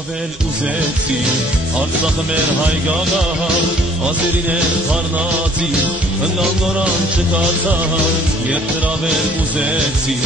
Ետրավել ուզեցի, Արցախը մեր հայգաղահար, Ազերին էր խառնածի, ընկան գորան չկացար։ Ետրավել ուզեցի,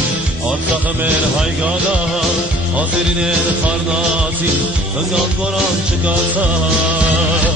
Արցախը մեր հայգաղահար, Ազերին էր խառնածի, ընկան գորան չկացար։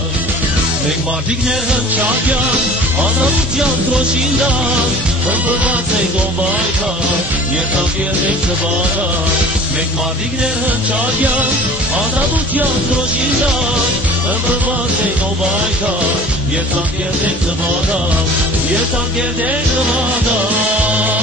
Մենք մարդիկներ հնչակյան, ազատության դրոշինան, հմբռված ենք ով բայկար, երթանք ենք զվարան։ Մենք մարդիկներ հնչակյան, ազատության դրոշինան, հմբռված ենք ով բայկար, երթանք ենք զվարան, երթանք ենք զվարան։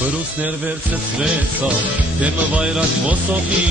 Բրուսներ վերցրեցվեցա, դեմը վայրակ ոսոկի,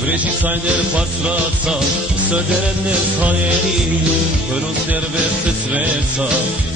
վրեժի ցայներ բարձրացա, ստերեններ հայերի։ Բրուսներ վերցրեցվեցա,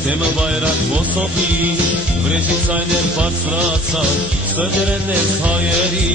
դեմը վայրակ ոսոկի, վրեժի ցայներ բարձրացա, ստերեններ հայերի։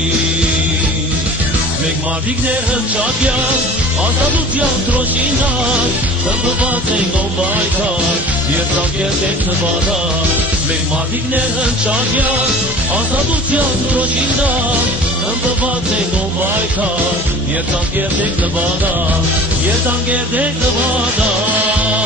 Մենք մարդիկներ հնչակյան, ազատության դրոշինան, հմբռված ենք ով բայկար, երթանք ենք զվարան։ Մենք մարդիկներ հնչակյան, ազատության դրոշինան, հմբռված ենք ով բայկար, երթանք ենք զվարան, երթանք ենք զվարան։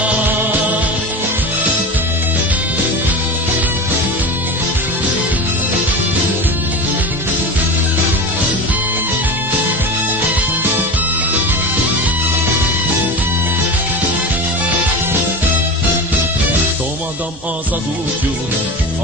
Ադամ ազատություն,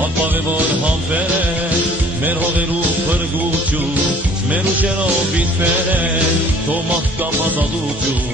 ապավ է որ համբեր է, մեր հողերու փրկություն, մեր ուժերով բիթվեր է, թո մարդկամ ազատություն,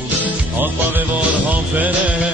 ապավ է որ համբեր է,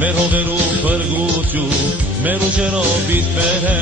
մեր հողերու փրկություն, մեր ուժերով բիթվեր է։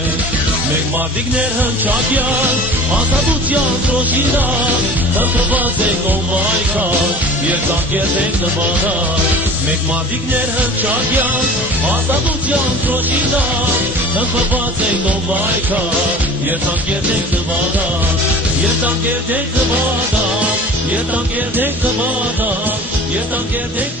Մենք մարդիկներ հնչակյան, ազատության դրոշինան, հմբռված ենք ով բայկար, երթանք ենք զվարան։ Մենք մարդիկներ հնչակյան, ազատության դրոշինան, հմբռված ենք ով բայկար, երթանք ենք զվարան, երթանք ենք զվարան, երթանք ենք զվարան, երթանք ենք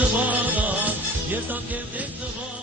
զվարան, երթանք ենք զվարան։